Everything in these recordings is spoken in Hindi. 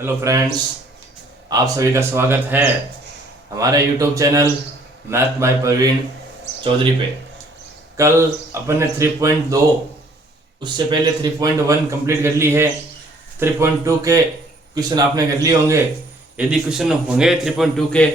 हेलो फ्रेंड्स, आप सभी का स्वागत है हमारे YouTube channel math by Praveen Chaudhary पे। कल अपन ने 3.2 उससे पहले 3.1 कंप्लीट कर ली है। 3.2 के क्वेश्चन आपने कर लिए होंगे। यदि क्वेश्चन होंगे 3.2 के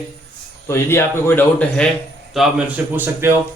तो यदि आपको कोई डाउट है तो आप मेरे से पूछ सकते हो,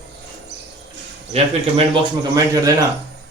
या फिर कमेंट बॉक्स में कमेंट कर देना,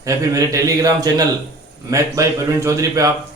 या फिर मेरे Telegram channel math by Praveen Chaudhary पे आप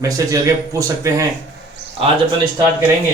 मैसेज करके पूछ सकते हैं। आज अपन स्टार्ट करेंगे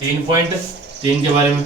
3.3 के बारे में,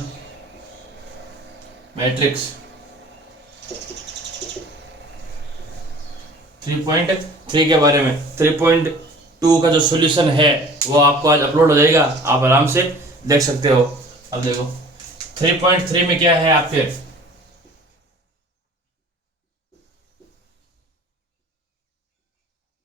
मैट्रिक्स। 3.3 के बारे में 3.2 का जो सॉल्यूशन है वो आपको आज अपलोड हो जाएगा, आप आराम से देख सकते हो। अब देखो 3.3 में क्या है आपके,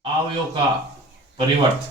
अवयव का परिवर्त,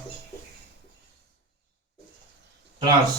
ट्रांस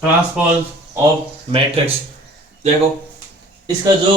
ट्रांसपोज ऑफ मैट्रिक्स। देखो इसका जो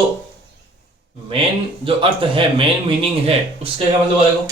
मेन जो अर्थ है, मेन मीनिंग है, उसका क्या मतलब? देखो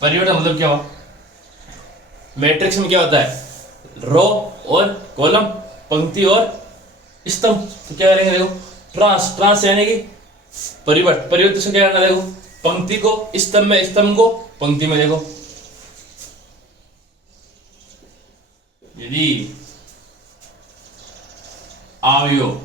परिवर्तन मतलब क्या हुआ? मैट्रिक्स में क्या होता है? रो और कॉलम, पंक्ति और स्तंभ। तो क्या करेंगे? देखो ट्रांस यानी कि परिवर्तन से क्या करना? देखो पंक्ति को स्तंभ में, स्तंभ को पंक्ति में। देखो यदि अवयव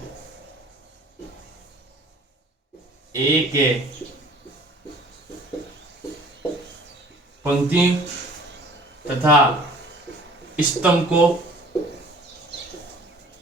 ए के पंक्ति तथा स्तंभ को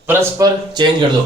परस्पर चेंज कर दो,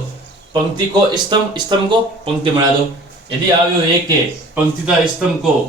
पंक्ति को स्तंभ, स्तंभ को पंक्ति बना दो। यदि अवयव ए के पंक्ति तथा स्तंभ को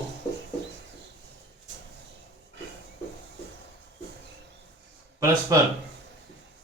परस्पर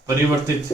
परिवर्तित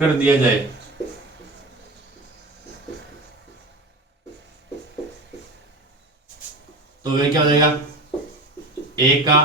कर दिया जाए तो वह क्या हो जाएगा? ए का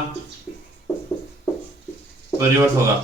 परिवर्त होगा।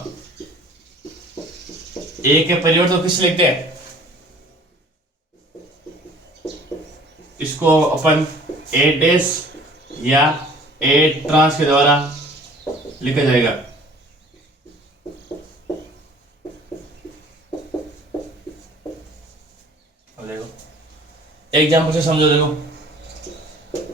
ए के परिवर्त को किस लिखते हैं? इसको अपन ए डैश या ए ट्रांस के द्वारा लिखा जाएगा। अब देखो एग्जाम्पल से समझो। देखो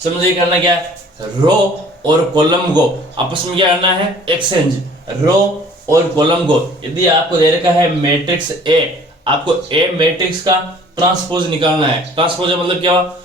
समझिए करना क्या है, रो और कॉलम को आपस में क्या करना है? एक्सचेंज। रो और कॉलम को यदि आपको दे रखा है मैट्रिक्स ए, आपको ए मैट्रिक्स का ट्रांसपोज निकालना है। ट्रांसपोज मतलब क्या हुआ?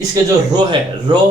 इसके जो रो है, रो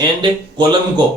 एंड कॉलम को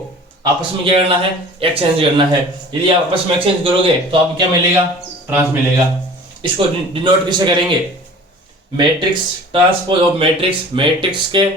आपस में क्या करना है? एक्सचेंज करना है। यदि आप आपस में एक्सचेंज करोगे तो आपको क्या मिलेगा? ट्रांस मिलेगा। इसको डिनोट किससे करेंगे? Matrix transpose of matrix. Matrix के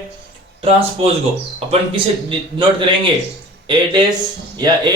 ट्रांसपोज को अपन किसे नोट करेंगे? ए डैश या ए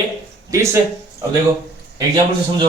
डी से। अब देखो एग्जांपल से समझो।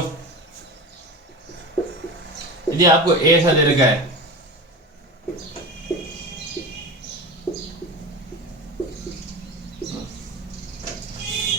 यदि आपको ए ऐसा दे रखा है,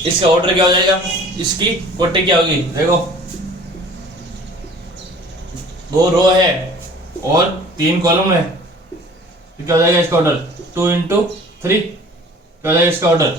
इसका ऑर्डर क्या हो जाएगा? इसकी कोटि क्या होगी? देखो 2 रो है और 3 कॉलम है, तो क्या हो जाएगा इसका ऑर्डर? 2 into 3। क्या हो जाएगा इसका ऑर्डर?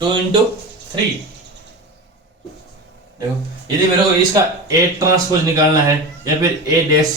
2 into 3। देखो यदि मेरे को इसका ए ट्रांसपोज निकालना है या फिर ए डैश,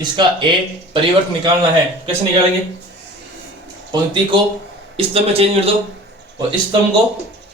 इसका ए परिवर्त निकालना है, कैसे निकालेंगे? पंक्ति को स्तंभ में चेंज कर दो और स्तंभ को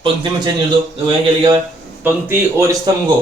पंक्ति में चेंज कर दो। देखो यहाँ क्या लिखा है? पंक्ति और स्तंभ को,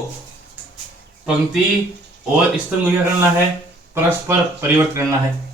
पंक्ति और स्तंभ को क्या करना है? परस्पर परिवर्त करना है।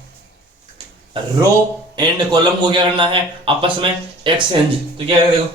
रो एंड कॉलम को क्या करना है? आपस में एक्सचेंज। तो क्या है? देखो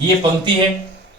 ये पंक्ति है,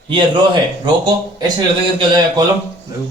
ये रो है, रो को ऐसे कर देंगे, क्या हो जाएगा? कॉलम। देखो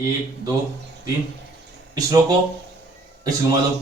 1 2 3, इस रो को ऐसे घुमा दो,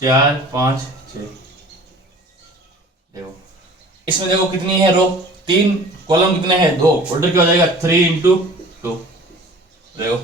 4 5 6। देखो इसमें देखो कितनी है रो? 3, कॉलम कितने हैं? 2। ऑर्डर क्या हो जाएगा? 3 into 2। देखो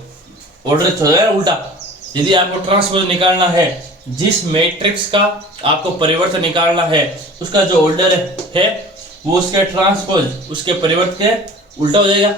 ऑर्डर हो जाएगा उल्टा। यदि आपको ट्रांसपोज निकालना है, जिस मैट्रिक्स का आपको परिवर्तन निकालना है, उसका जो ऑर्डर है वो उसके ट्रांसपोज उसके परिवर्त के उल्टा हो जाएगा।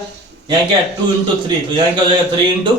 यहाँ क्या है 2 इंटू 3, तो यहाँ क्या हो जाएगा 3 इंटू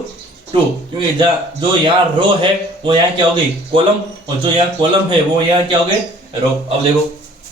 2, क्योंकि जो यहाँ रो है वो यहाँ क्या हो गई कॉलम, और जो यहाँ कॉलम है वो यहाँ क्या हो गए रो। अब देखो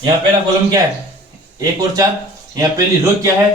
यहाँ पहला कॉलम क्या है 1 और 4, यहाँ पहली रो क्या है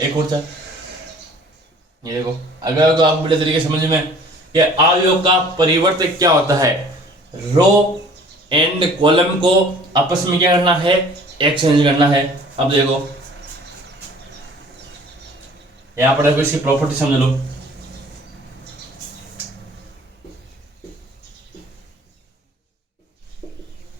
1 और 4। ये देखो अगर आप बड़े तरीके से समझ में, ये अवयव का परिवर्तन क्या होता है, रो एंड कॉलम को आपस में क्या करना है एक्सचेंज करना है। अब देखो यहां पर इसकी प्रॉपर्टी समझ लो।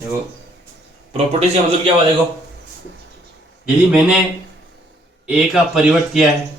देखो प्रॉपर्टी का मतलब क्या हुआ, देखो यदि मैंने ए का परिवर्त किया है,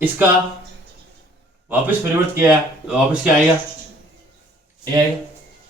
इसका वापस परिवर्त किया है, तो वापस क्या आएगा ए आएगा।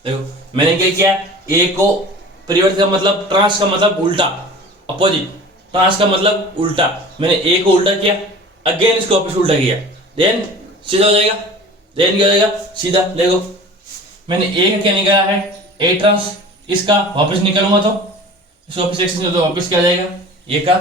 देखो मैंने क्या किया, ए को परिवर्त का मतलब ट्रांस का मतलब उल्टा, अपोजिट, ट्रांस का मतलब उल्टा, मैंने ए को उल्टा किया, अगेन इसको वापस उल्टा किया, देन सीधा हो जाएगा। देन क्या हो जाएगा सीधा। देखो मैंने ए का क्या निकाला है ए ट्रांस, इसका वापस निकालूंगा तो इसको वापस एक्सचेंज तो वापस क्या जाएगा ये का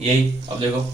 यही। अब देखो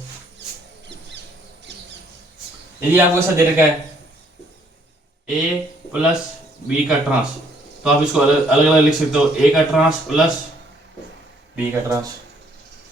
यदि आपको ऐसा दे रखा है a प्लस बी का ट्रांस, तो आप इसको अलग अलग लिख सकते हो, a का ट्रांस प्लस b का ट्रांस।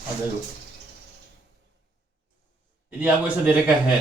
अब देखो यदि आपको ऐसा दे रखा है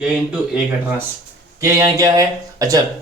k इंटू ए का ट्रांस, k यहाँ क्या है अचर,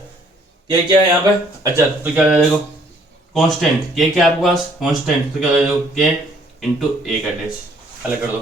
k क्या है यहाँ पे अचर, तो क्या देखो कांस्टेंट, k क्या है आपके पास कांस्टेंट, तो क्या देखो k इंटू ए का डैश, अलग कर दो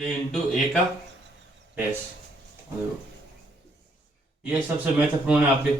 k इंटू ए का डैश। देखो ये सबसे महत्वपूर्ण है आपके,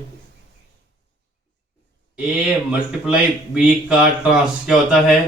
a मल्टीप्लाई b का ट्रांस क्या होता है,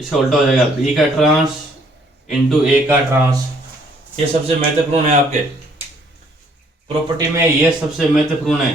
इसका उल्टा हो जाएगा b का ट्रांस इंटू ए का ट्रांस। ये सबसे महत्वपूर्ण है आपके प्रॉपर्टी में, ये सबसे महत्वपूर्ण है,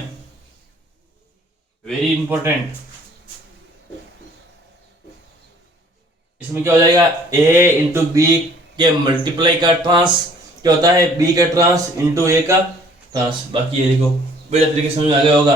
वेरी इंपॉर्टेंट। इसमें क्या हो जाएगा a इंटू बी के मल्टीप्लाई का ट्रांस क्या होता है b का ट्रांस इंटू ए का ट्रांस। बाकी ये देखो बड़े तरीके से समझ में आ गया होगा।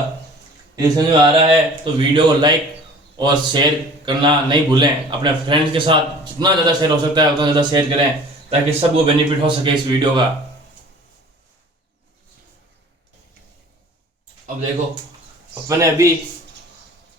यदि समझ में आ रहा है तो वीडियो को लाइक और शेयर करना नहीं भूलें, अपने फ्रेंड्स के साथ जितना ज़्यादा शेयर हो सकता है उतना ज़्यादा शेयर करें, ताकि सबको बेनिफिट हो सके इस वीडियो का। अब देखो अपने अभी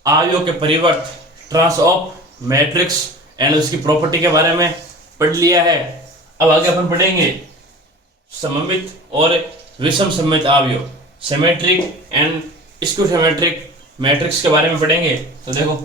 अवयव के परिवर्त ट्रांस ऑफ मैट्रिक्स एंड उसकी प्रॉपर्टी के बारे में पढ़ लिया है। अब आगे अपन पढ़ेंगे सममित और विषम सममित अवयव, symmetric and skew symmetric matrix के बारे में पढ़ेंगे। तो देखो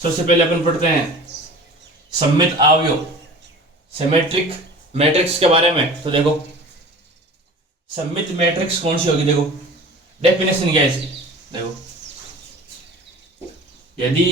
सबसे पहले अपन पढ़ते हैं सममित अवयव सिमेट्रिक मैट्रिक्स के बारे में। तो देखो सममित मैट्रिक्स कौन सी होगी, देखो डेफिनेशन क्या है इसकी। देखो यदि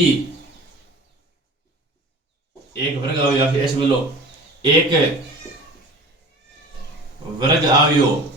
एक वर्ग अवयव, या फिर ऐसे बोलो एक वर्ग अवयव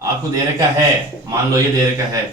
आपको दे रखा है, मान लो ये दे रखा है,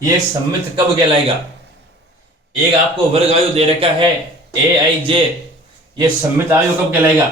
ये सममित कब कहलाएगा, एक आपको वर्ग अवयव दे रखा है ए आई जे, ये सममित अवयव कब कहलाएगा।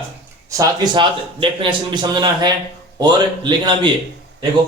साथ ही साथ डेफिनेशन भी समझना है और लिखना भी है। देखो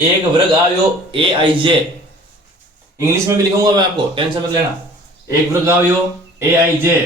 एक वर्ग अवयव ए आई जे, इंग्लिश में भी लिखूंगा मैं, आपको टेंशन मत लेना। एक वर्ग अवयव ए आई जे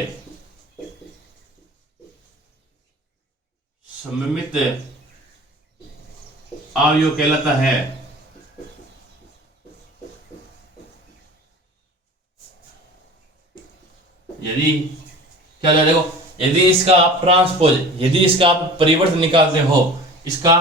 सममित अवयव कहलाता है। यदि क्या है, देखो यदि इसका आप ट्रांसपोज, यदि इसका आप परिवर्त निकालते हो, इसका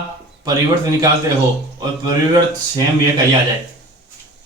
परिवर्त निकालते हो और परिवर्त सेम ये का ये आ जाए,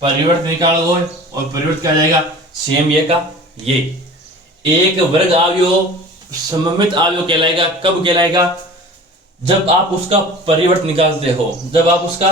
परिवर्त निकालो और परिवर्त क्या आ जाएगा सेम ये का ये, एक वर्ग अवयव सममित अवयव कहलाएगा। कब कहलाएगा, जब आप उसका परिवर्त निकालते हो, जब आप उसका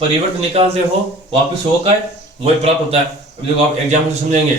परिवर्त निकालते हो वापिस होकर वही प्राप्त होता है। अब देखो आप एग्जाम्पल से समझेंगे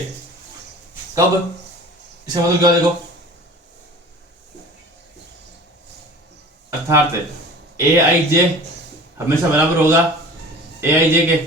कब, इसका मतलब क्या, देखो अर्थात ए आई जे हमेशा बराबर होगा ए आई जे के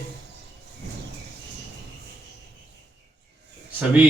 सभी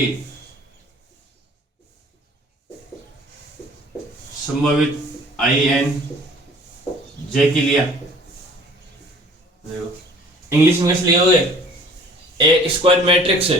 संभावित आई एन जे के लिए देखो इंग्लिश में कैसे लिखोगे, a square matrix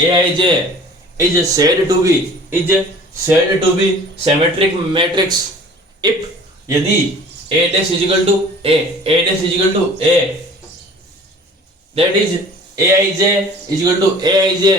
A I J is said to be symmetric matrix if यदि A dash is equal to A that is A I J is equal to A I J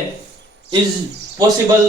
is possible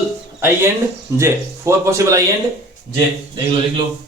I and J, for possible I and J. लिख लो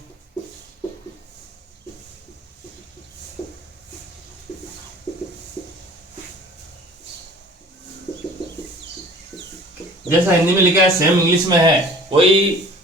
जैसा हिंदी में लिखा है सेम इंग्लिश में है। कोई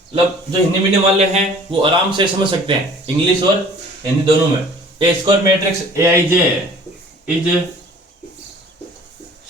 मतलब जो हिंदी मीडियम वाले हैं वो आराम से समझ सकते हैं इंग्लिश और हिंदी दोनों में। A square matrix A I J is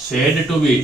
said to be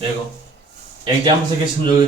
देखो एग्जाम्पल से कैसे समझोगे।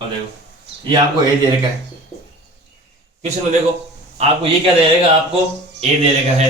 और देखो ये आपको ए दे रखा है, किसी में देखो आपको ये क्या दे रहेगा, आपको ए दे रखा है।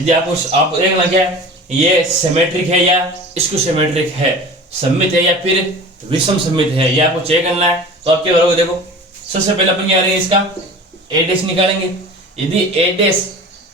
यदि आपको देखना क्या है, ये सिमेट्रिक है या इसको सिमेट्रिक है, सममित है या फिर विषम सममित है, ये आपको चेक करना है। तो आप क्या करोगे, देखो सबसे पहले अपन क्या करेंगे, इसका ए डैश निकालेंगे। यदि ए डैश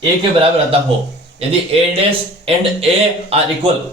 ए के बराबर आता हो, यदि A dash and A are equal,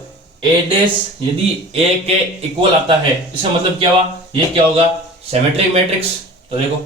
A dash यदि ए के इक्वल आता है, इसका मतलब क्या हुआ, ये क्या होगा, सिमेट्रिक मैट्रिक्स। तो देखो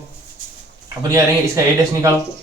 अपन क्या करेंगे, इसका ए डैश निकालो।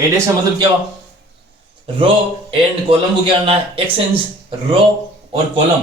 ए डैश का मतलब क्या हुआ, रो एंड कॉलम को क्या करना है, एक्सचेंज, रो और कॉलम,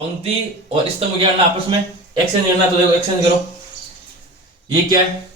पंक्ति और स्तंभ को क्या करना आपस में एक्सचेंज करना। तो देखो एक्सचेंज करो, ये क्या है,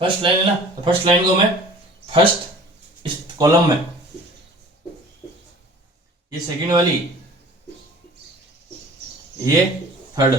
फर्स्ट लाइन है ना, तो फर्स्ट लाइन को मैं फर्स्ट इस कॉलम में, ये सेकंड वाली, ये थर्ड,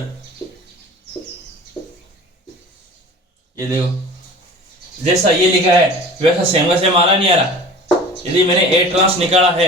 ये देखो जैसा ये लिखा है वैसा सेम का सेम आ रहा नहीं आ रहा। यदि मैंने ए ट्रांस निकाला है,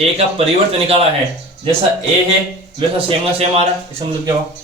ए का परिवर्त निकाला है, जैसा ए है वैसा सेम का सेम आ रहा है। इसका मतलब क्या हुआ,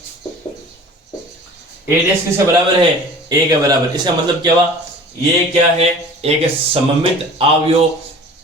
ए डैश किसके बराबर है, ए के बराबर। इसका मतलब क्या हुआ, ये क्या है, एक सममित अवयव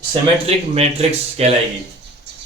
सिमेट्रिक मैट्रिक्स कहलाएगी।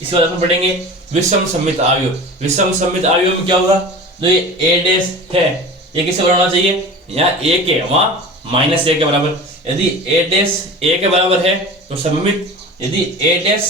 इसके बाद अपन पढ़ेंगे विषम सममित अवयव। विषम सममित अवयव में क्या होगा, जो ये ए डैश है ये किससे बराबर होना चाहिए, यहाँ ए के, वहां माइनस ए के बराबर। यदि ए डैश ए के बराबर है तो सममित, यदि ए डैश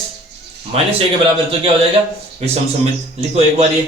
माइनस ए के बराबर तो क्या हो जाएगा, विषम सममित। लिखो एक बार ये,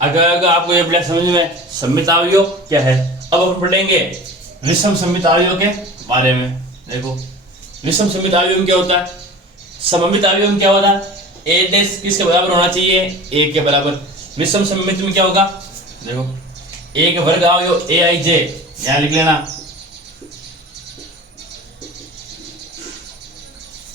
अगर आपको ये ब्लैक समझ में सममित अवयव क्या है। अब हम पढ़ेंगे विषम सममित अवयव के बारे में। देखो विषम सममित अवयव में क्या होता है, सममित अवयव में क्या होता है, ए डैश किसके बराबर होना चाहिए, ए के बराबर। विषम सममित में क्या होगा, देखो ए के वर्ग अवयव ए आई जे, यहां लिख लेना,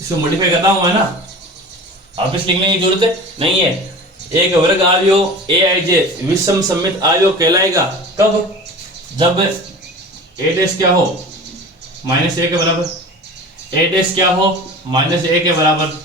इसको मॉडिफाई करना हुआ है ना, वापस लिखने की जरूरत नहीं है। ए के वर्ग अवयव ए आई जे विषम सममित अवयव कहलाएगा कब, जब ए डैश क्या हो, माइनस ए के बराबर, ए डैश क्या हो, माइनस ए के बराबर,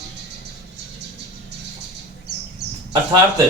अर्थात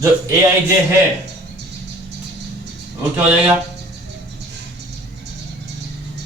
जो ए आई जे है वो क्या हो जाएगा,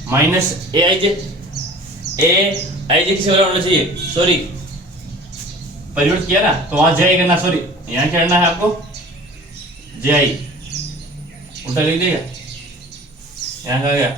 minus A I J. A I जे किसी बराबर होना चाहिए, सॉरी परिवर्तित किया ना तो वहां जे आई करना, सॉरी यहां क्या करना है आपको, जे आई उल्टा लिख देगा, यहां कहा गया,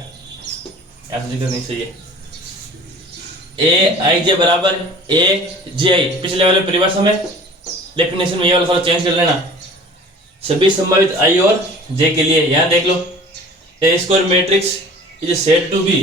ऐसा जिक्र नहीं सही है। ए आई जे बराबर ए जे आई, पिछले वाले परिभाषा में डेफिनेशन में ये वाला थोड़ा चेंज कर लेना, सभी संभावित आई और जे के लिए। यहां देख लो, a square matrix is said to be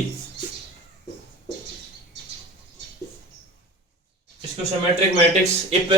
इसको symmetric matrix if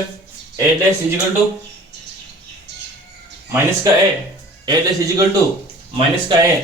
A dash is equal to minus का A dash is equal to minus का ए,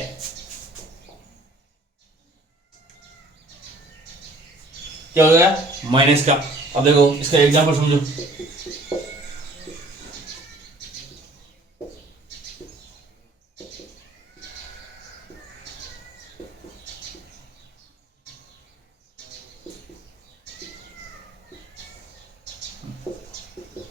क्या हो गया माइनस का। अब देखो इसका एग्जांपल समझो।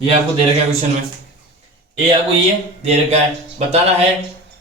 ये आपको दे रखा है क्वेश्चन में, ए आपको ये दे रखा है, बताना है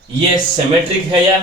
ये सिमेट्रिक है या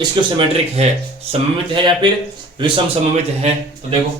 इसको सिमेट्रिक है, सममित है या फिर विषम सममित है। तो देखो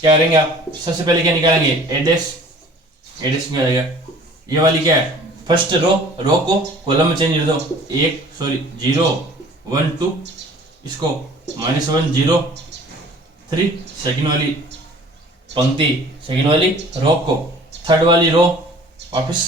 क्या करेंगे आप, सबसे पहले क्या निकालेंगे ए डैश में आएगा, ये वाली क्या है फर्स्ट रो को कॉलम में चेंज कर दो, 0 1 2, इसको -1 0 3, सेकंड वाली पंक्ति सेकंड वाली रो को थर्ड वाली रो वापस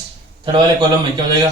थर्ड वाले कॉलम में क्या हो जाएगा,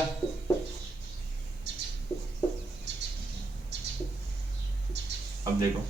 अब देखो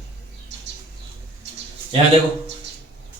यहां देखो,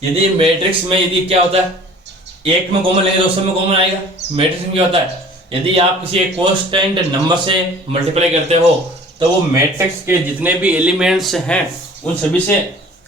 यदि मैट्रिक्स में यदि क्या होता है एक में कॉमन लेंगे तो सब में कॉमन आएगा। मैट्रिक्स में क्या होता है यदि आप किसी एक कांस्टेंट नंबर से मल्टीप्लाई करते हो तो वो मैट्रिक्स के जितने भी एलिमेंट्स हैं उन सभी से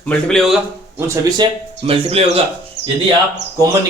मल्टीप्लाई होगा, उन सभी से मल्टीप्लाई होगा। यदि आप कॉमन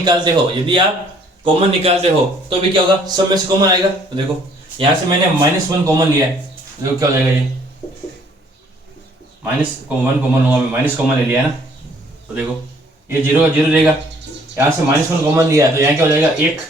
निकालते हो तो भी क्या होगा सब में से कॉमन आएगा। तो देखो यहां से मैंने -1 कॉमन लिया है, देखो क्या हो जाएगा, ये -1 कॉमन होगा, माइनस कॉमन ले लिया है ना। तो देखो ये 0 का 0 रहेगा, यहाँ से -1 कॉमन लिया है तो यहाँ क्या हो जाएगा 1,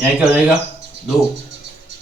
यहाँ क्या हो जाएगा 2,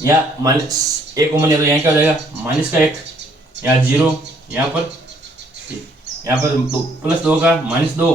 या -1 कॉमन लिया तो यहाँ क्या हो जाएगा -1, यहाँ 0, यहाँ पर +2 का -2,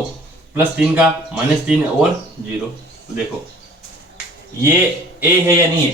+3 का -3 और 0। तो देखो ये a है या नहीं है,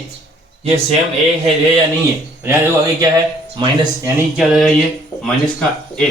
ये सेम a है या नहीं है। यहाँ देखो आगे क्या है माइनस, यानी क्या हो जाएगा ये माइनस का a।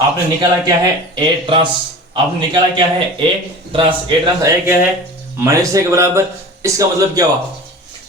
आपने निकाला क्या है a ट्रांस, आपने निकाला क्या है a ट्रांस आया क्या है -1 के बराबर। इसका मतलब क्या हुआ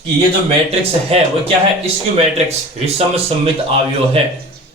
कि ये जो मैट्रिक्स है वो क्या है इसकी मैट्रिक्स विषम सममित अवयव है।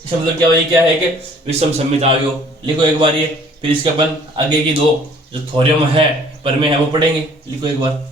इसका मतलब क्या हुआ, ये क्या है कि विषम सममित अवयव। लिखो एक बार ये, फिर इसके अपन आगे की दो जो थ्योरम है प्रमेय है वो पढ़ेंगे। लिखो एक बार,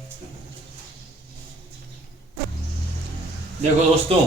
देखो दोस्तों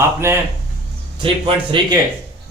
आपने 3.3 के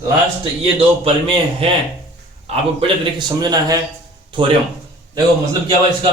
लास्ट ये दो प्रमेय हैं, आपको बड़े तरीके से समझना है थ्योरम। देखो मतलब क्या हुआ इसका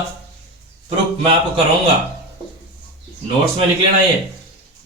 प्रूफ मैं आपको कराऊंगा, नोट्स में लिख लेना, ये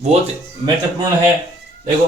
बहुत महत्वपूर्ण है। देखो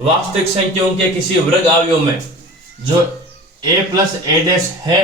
वास्तविक संख्याओं के किसी वर्ग अवयव में जो a + a' है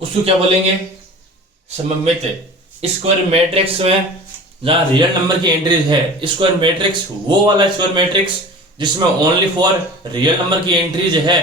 उसको क्या बोलेंगे सममित। स्क्वायर मैट्रिक्स में जहां रियल नंबर की एंट्रीज है, स्क्वायर मैट्रिक्स वो वाला स्क्वायर मैट्रिक्स जिसमें ओनली फॉर रियल नंबर की एंट्रीज है,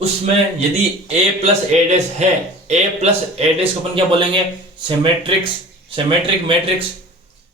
उसमें यदि a + a' है, a + a' को अपन क्या बोलेंगे सिमेट्रिक मैट्रिक्स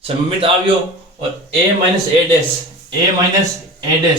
सममित अवयव। और a - a'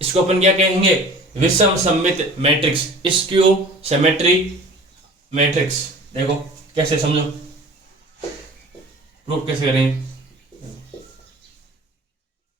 इसको अपन क्या कहेंगे विषम सममित मैट्रिक्स, स्क्यू सिमेट्री मैट्रिक्स। देखो कैसे समझो, प्रूफ कैसे करेंगे।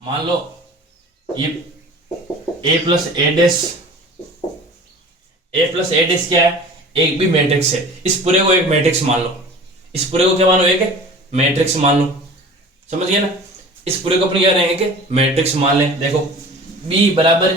मान लो ये a + a' क्या है, एक भी मैट्रिक्स है। इस पूरे को एक मैट्रिक्स मान लो, इस पूरे को क्या मानो एक मैट्रिक्स मान लो, समझ गए ना। इस पूरे को अपन क्या करेंगे कि मैट्रिक्स मान लें। देखो b बराबर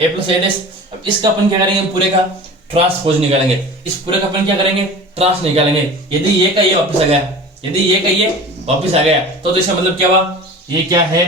a + a'। अब इसका अपन क्या करेंगे पूरे का ट्रांसपोज निकालेंगे, इस पूरे का अपन क्या करेंगे ट्रांस निकालेंगे। यदि ये का ये वापस आ गया, यदि ये का ये वापस आ गया तो इसका मतलब क्या हुआ, ये क्या है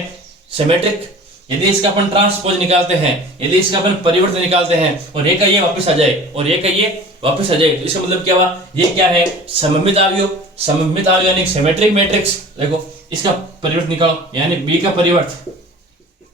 सिमेट्रिक। यदि इसका अपन ट्रांसपोज निकालते हैं, यदि इसका अपन परिवर्तन निकालते हैं और ये का ये वापस आ जाए और ये का ये वापस आ जाए तो इसका मतलब क्या हुआ, ये क्या है सममित अवयव यानी सिमेट्रिक मैट्रिक्स। देखो इसका परिवर्तन निकालो, यानी b का परिवर्त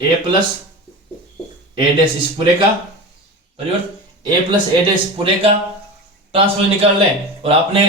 a + a', इस पूरे का परिवर्त a + a' पूरे का ट्रांसपोज निकाल लें। और आपने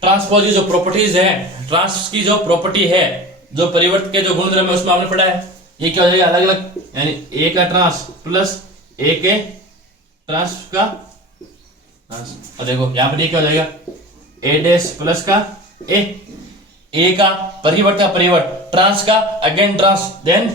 ट्रांसपोज की जो प्रॉपर्टीज है, ट्रांस की जो प्रॉपर्टी है, जो परिवर्त के जो गुणधर्म है उसमें आपने पढ़ा है। ये क्या हो जाएगा अलग अलग, यानी a का ट्रांस प्लस a के ट्रांस का ट्रांस। और देखो यहाँ पर ये क्या हो जाएगा a' प्लस का a का परिवर्त ट्रांस का अगेन ट्रांस, देन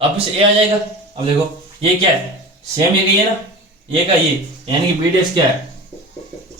वापस a आ जाएगा। अब देखो ये क्या है सेम ये का ये ना, ये का ये, यानी कि b' क्या है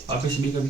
वापिस बी का बी।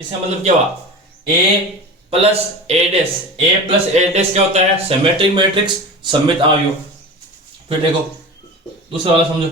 इसका मतलब क्या हुआ, ए प्लस ए डैश, ए प्लस ए डैश क्या होता है, सिमेट्रिक मैट्रिक्स, सममित अवयव। फिर देखो दूसरा वाला समझो,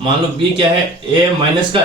मान लो बी क्या है, ए माइनस का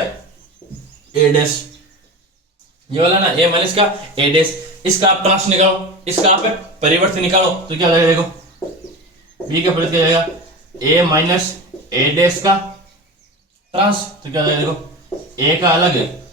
ए डैश, ये वाला ना ए माइनस का ए डैश, इसका आप ट्रांस निकालो, इसका आप परिवर्तन निकालो तो क्या हो जाएगा, देखो बी का परिवर्तन क्या जाएगा, ए माइनस ए डैश का ट्रांस, तो क्या हो जाएगा, देखो ए का अलग है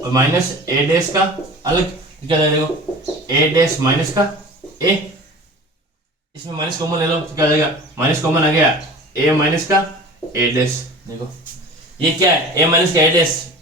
और माइनस ए डैश का अलग, तो क्या हो जाएगा, देखो ए डैश माइनस का ए, इसमें माइनस कॉमन ले लो तो क्या हो जाएगा, माइनस कॉमन आ गया, ए माइनस का ए डैश। देखो ये क्या है, ए माइनस का ए डैश,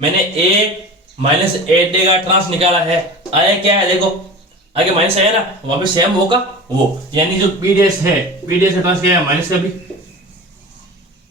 मैंने ए माइनस ए डे का ट्रांस निकाला है, आया क्या है, देखो आगे माइनस आया ना, वापस सेम होगा वो, यानी जो पी डैश है, पी डैश का ट्रांस क्या है, माइनस का बी।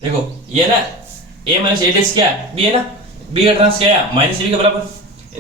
देखो ये ना ए माइनस ए डैश क्या है, बी है ना, बी का ट्रांस क्या है, माइनस बी के बराबर।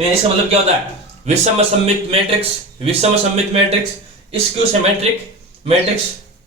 इसका मतलब क्या होता है, विषम सममित मैट्रिक्स, विषम सममित मैट्रिक्स, स्क्यू सिमेट्रिक मैट्रिक्स।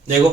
देखो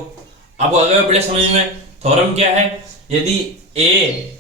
आपको अगर बड़े समझ में थ्योरम क्या है, यदि ए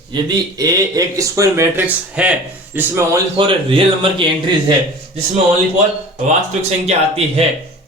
एक स्क्वायर मैट्रिक्स है जिसमें ओनली फॉर रियल नंबर की एंट्रीज है, जिसमें ओनली फॉर वास्तविक संख्या आती है,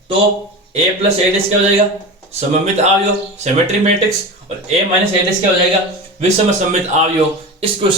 तो ए प्लस ए डैश क्या हो जाएगा, सममित अवयव सिमेट्रिक मैट्रिक्स, और ए माइनस ए डैश क्या हो जाएगा, विषम सममित अवयव स्क्यू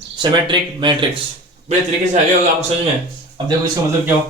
सिमेट्रिक मैट्रिक्स। बड़े तरीके से आगे होगा आपको समझ में। अब देखो इसका मतलब क्या हो,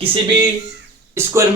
किसी भी स्क्वायर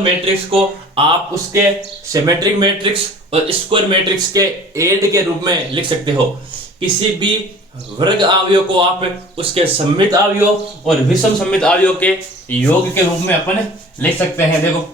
मैट्रिक्स को आप उसके सिमेट्रिक मैट्रिक्स और स्क्वायर मैट्रिक्स के एड के रूप में लिख सकते हो। किसी भी वर्ग अवयव को आप उसके सममित अवयव और विषम सममित अवयव के योग के रूप में अपन लिख सकते हैं। देखो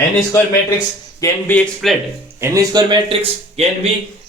n square matrix can be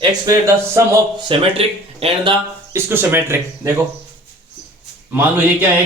express the sum of symmetric and the skew symmetric. देखो मान लो ये क्या है,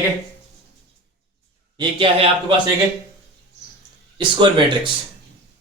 ये क्या है आपके पास एक स्क्वायर मैट्रिक्स,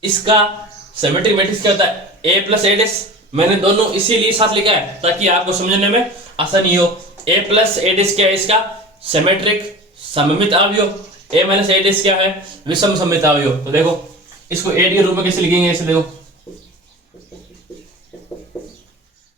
इसका सिमेट्रिक मैट्रिक्स क्या होता है, ए प्लस ए डैश। मैंने दोनों इसीलिए साथ लिखा है ताकि आपको समझने में आसानी हो। ए प्लस ए डैश क्या है, इसका सिमेट्रिक सममित अवयव, ए माइनस ए डैश क्या है, विषम सममित अवयव। तो देखो इसको ए के रूप में कैसे लिखेंगे, ऐसे देखो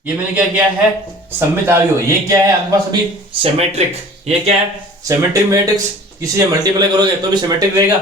ये मैंने क्या किया है, सममित अवयव, ये क्या है आपके पास अभी सिमेट्रिक, ये क्या है सिमेट्रिक मैट्रिक्स, किसी से मल्टीप्लाई करोगे तो भी सिमेट्रिक रहेगा,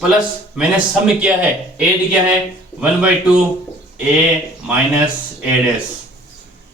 प्लस मैंने सम किया है, ए क्या है 1/2 ए माइनस ए डैश,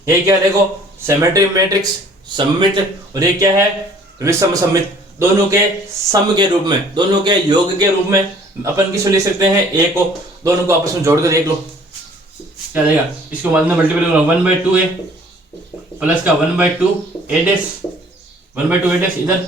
ये क्या है देखो सिमेट्रिक मैट्रिक्स सममित, और ये क्या है विषम सममित, दोनों के सम के रूप में, दोनों के योग के रूप में अपन किसको लिख सकते हैं, ए को, दोनों को आपस में जोड़ कर देख लो क्या देगा, इसको बाद में मल्टीप्लाई करो 1/2 ए प्लस का 1/2 ए डैश, 1/2 ए डैश इधर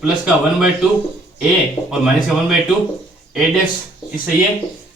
प्लस का 1/2 ए और माइनस का 1/2 ए डैश, इससे ये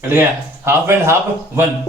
कट गया, हाफ एंड हाफ 1।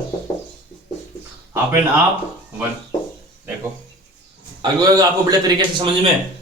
देखो अगर आपको बड़े तरीके से समझ में,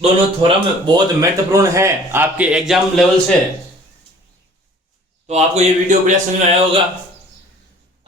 दोनों थ्योरम बहुत महत्वपूर्ण है आपके एग्जाम लेवल से, तो आपको ये वीडियो बढ़िया समझ में आया होगा।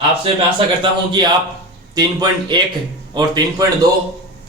आपसे मैं आशा करता हूं कि आप 3.1 और 3.2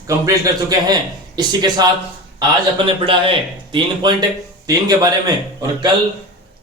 कंप्लीट कर चुके हैं। इसी के साथ आज अपन ने पढ़ा है 3.3 के बारे में, और कल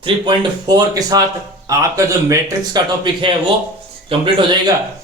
3.4 के साथ आपका जो मैट्रिक्स का टॉपिक है वो कंप्लीट हो जाएगा।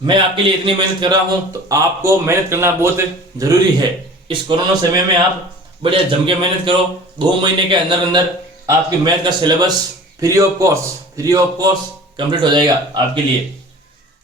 मैं आपके लिए इतनी मेहनत कर रहा हूं तो आपको मेहनत करना बहुत जरूरी है। इस कोरोना समय में आप बढ़िया जम के मेहनत करो, 2 महीने के अंदर अंदर आपकी मैथ का syllabus free of cost complete हो जाएगा आपके लिए।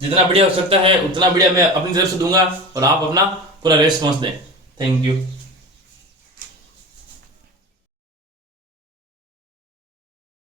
जितना बढ़िया हो सकता है उतना बढ़िया मैं अपनी तरफ से दूंगा और आप अपना पूरा रेस्पॉन्स दें। Thank you.